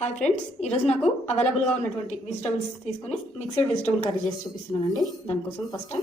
Hi friends, ఈరోజు నాకు అవైలబుల్గా ఉన్నటువంటి వెజిటబుల్స్ తీసుకొని మిక్స్డ్ వెజిటబుల్ కర్రీ చేసి చూపిస్తున్నానండి. దానికోసం ఫస్ట్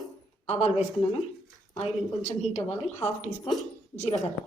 ఆవాలు వేసుకున్నాను. ఆయిల్ కొంచెం హీట్ అవ్వాలి. 1/2 టీ స్పూన్ జీలకర్ర,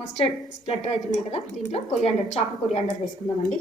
మస్టర్డ్ స్ప్లెటర్ అవుతున్నాయి కదా, దీంట్లో కొరియాండర్, చాపు కొరియాండర్ వేసుకుందామండి.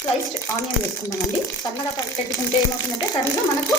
స్లైస్డ్ ఆనియన్ వేసుకుందామండి. సన్నగా పెట్టుకుంటే ఏమవుతుందంటే కర్రీలో మనకు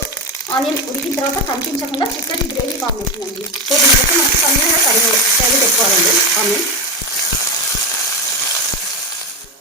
ఆనియన్ ఉడికిన తర్వాత కనిపించకుండా చిక్కటి గ్రేవీ ఫామ్ అవుతుందండి. సో దీనికోసం మనకు సన్నగా కర్రీ పెట్టుకోవాలండి. ఆనియన్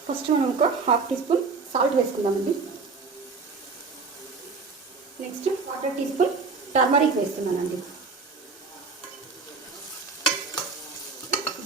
ఫస్ట్ మనం ఒక 1/2 టీ స్పూన్ సాల్ట్ వేసుకుందామండి. నెక్స్ట్ 1/4 టీ స్పూన్ టర్మరిక్ వేస్తున్నానండి.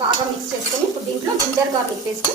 బాగా మిక్స్ చేసుకొని ఇప్పుడు దీంట్లో జింజర్ గార్లిక్ పేస్ట్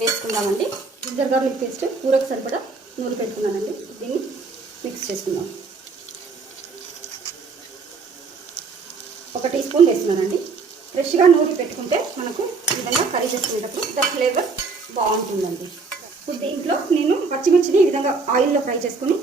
వేసుకుందామండి. జింజర్ గార్లిక్ పేస్ట్ కూరకు సరిపడా నూనె పెట్టుకున్నానండి. దీన్ని మిక్స్ చేసుకుందాం. 1 టీ స్పూన్ వేస్తున్నానండి. ఫ్రెష్గా నూనె పెట్టుకుంటే మనకు ఈ విధంగా కర్రీ చేసుకునేటప్పుడు ద ఫ్లేవర్ బాగుంటుందండి. ఇప్పుడు దీంట్లో నేను పచ్చిమిర్చిని ఈ విధంగా ఆయిల్లో ఫ్రై చేసుకుని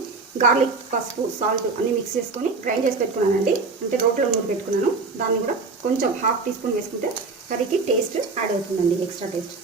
గార్లిక్, పసుపు, సాల్ట్ అన్నీ మిక్స్ చేసుకొని గ్రైండ్ చేసి పెట్టుకున్నానండి. అంటే రోట్లో నూనె పెట్టుకున్నాను. దాన్ని కూడా కొంచెం 1/2 టీ స్పూన్ వేసుకుంటే కర్రీకి టేస్ట్ యాడ్ అవుతుందండి, ఎక్స్ట్రా టేస్ట్.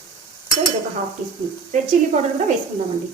సో ఇది ఒక 1/2 teaspoon. Red chilli powder కూడా వేసుకుందామండి.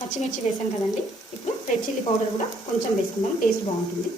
పచ్చిమిర్చి వేసాను కదండి, ఇప్పుడు రెడ్ చిల్లీ పౌడర్ కూడా కొంచెం వేసుకుందాం, టేస్ట్ బాగుంటుంది.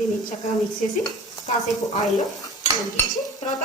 దీన్ని చక్కగా మిక్స్ చేసి కాసేపు ఆయిల్లో ఉడికించి తర్వాత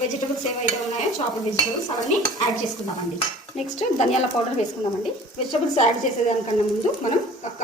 వెజిటబుల్స్ ఏవైతే ఉన్నాయో చాప్డ్ వెజిటబుల్స్ అవన్నీ యాడ్ చేసుకుందామండి. నెక్స్ట్ ధనియాల పౌడర్ వేసుకుందామండి. వెజిటబుల్స్ యాడ్ చేసేదానికన్నా ముందు మనం ఒక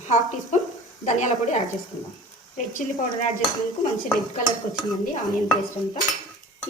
1/2 టీ స్పూన్ ధనియాల పొడి యాడ్ చేసుకుందాం. రెడ్ చిల్లీ పౌడర్ యాడ్ చేసినందుకు మంచి రెడ్ కలర్కి వచ్చిందండి ఆనియన్ పేస్ట్ అంతా.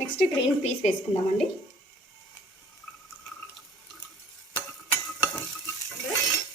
నెక్స్ట్ గ్రీన్ పీస్ వేసుకుందామండి.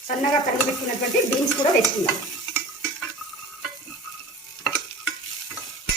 సన్నగా తరిగి పెట్టుకున్నటువంటి బీన్స్ కూడా వేసుకుందాం.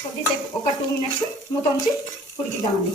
కొద్దిసేపు ఒక 2 మినిట్స్ మూత ఉంచి ఉడికిద్దామండి.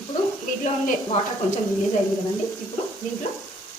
ఇప్పుడు వీటిలో ఉండే వాటర్ కొంచెం రిలీజ్ అయింది కదండి. ఇప్పుడు దీంట్లో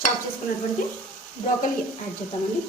చాప్ చేసుకున్నటువంటి బ్రోకలీ యాడ్ చేద్దామండి.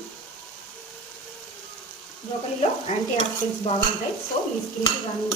బ్రోకలీలో యాంటీ ఆక్సిడెంట్స్ బాగా ఉంటాయి. సో మీ స్కిన్కి కానీ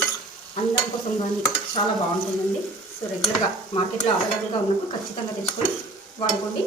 అందం కోసం కానీ చాలా బాగుంటుందండి. సో రెగ్యులర్గా మార్కెట్లో అవైలబుల్గా ఉన్నప్పుడు ఖచ్చితంగా తెచ్చుకొని వాడుకోండి,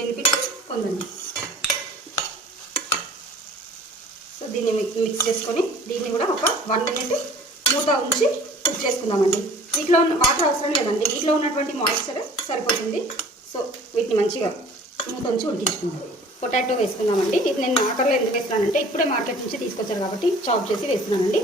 బెనిఫిట్ పొందండి. సో దీన్ని మిక్స్ చేసుకొని దీన్ని కూడా ఒక 1 మినిట్ మూత ఉంచి కుక్ చేసుకుందామండి. వీటిలో ఉన్న వాటర్ అవసరం లేదండి, వీటిలో ఉన్నటువంటి మాయిశ్చర్ సరిపోతుంది. సో వీటిని మంచిగా మూత ఉంచి ఉడికించుకుందాం. పొటాటో వేసుకుందామండి. ఇది నేను ఆఖరిలో ఎందుకు వేస్తున్నానంటే ఇప్పుడే మార్కెట్ నుంచి తీసుకొచ్చారు కాబట్టి చాప్ చేసి వేస్తున్నానండి.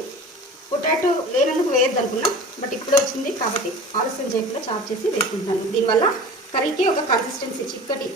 పొటాటో లేనందుకు వేయద్దు అనుకున్నా, బట్ ఇప్పుడే వచ్చింది కాబట్టి ఆలస్యం చేయకుండా చాప్ చేసి వేసుకుంటున్నాను. దీనివల్ల కర్రీకి ఒక కన్సిస్టెన్సీ, చిక్కటి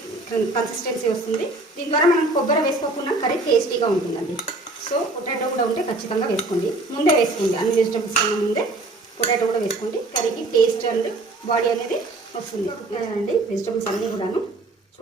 కన్సిస్టెన్సీ వస్తుంది. దీని ద్వారా మనం కొబ్బరి వేసుకోకుండా కర్రీ టేస్టీగా ఉంటుందండి. సో పొటాటో కూడా ఉంటే ఖచ్చితంగా వేసుకోండి, ముందే వేసుకోండి. అన్ని వెజిటబుల్స్ కన్నా ముందే పొటాటో కూడా వేసుకోండి. కర్రీకి టేస్ట్ అండ్ బాడీ అనేది వస్తుంది అండి. వెజిటబుల్స్ అన్నీ కూడాను.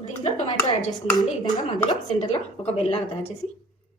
దీంట్లో టొమాటో యాడ్ చేసుకున్నామండి. ఈ విధంగా మధ్యలో సెంటర్లో ఒక బెల్లాగా తయారు చేసి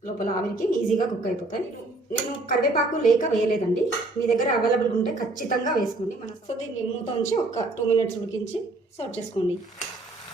లోపల ఆవిరికి ఈజీగా కుక్ అయిపోతాయి. నేను కరివేపాకు లేక వేయలేదండి, మీ దగ్గర అవైలబుల్ ఉంటే ఖచ్చితంగా వేసుకోండి. సో దీన్ని మూత ఉంచి ఒక 2 మినిట్స్ ఉడికించి సర్వ్ చేసుకోండి.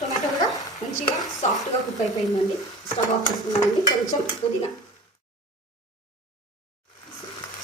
టొమాటో కూడా మంచిగా సాఫ్ట్గా కుక్ అయిపోయిందండి. స్టవ్ ఆఫ్ చేసుకున్నామండి. కొంచెం పుదీనా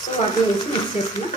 సో వాటిని వేసి మిక్స్ చేసుకున్నాం.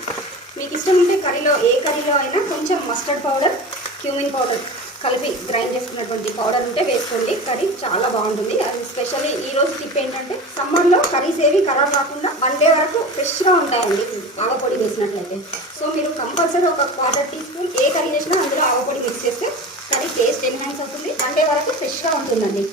మీకు ఇష్టం ఉంటే కర్రీలో ఏ కర్రీలో అయినా కొంచెం మస్టర్డ్ పౌడర్, క్యూమిన్ పౌడర్ కలిపి గ్రైండ్ చేసుకున్నటువంటి పౌడర్ ఉంటే వేసుకోండి. కర్రీ చాలా బాగుంటుంది. అది స్పెషల్లీ ఈరోజు టిప్ ఏంటంటే సమ్మర్లో కర్రీస్ ఏవి ఖరాబ్ కాకుండా 1 డే వరకు ఫ్రెష్గా ఉంటాయండి ఆవపొడి వేసినట్లయితే. సో మీరు కంపల్సరీ ఒక 1/4 టీ స్పూన్ ఏ కర్రీ చేసినా అందులో ఆవపొడి మిక్స్ చేస్తే కర్రీ టేస్ట్ ఎన్హాన్స్ అవుతుంది, 1 డే వరకు ఫ్రెష్గా ఉంటుందండి.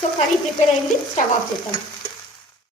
సో కర్రీ ప్రిపేర్ అయింది, స్టవ్ ఆఫ్ చేస్తాం.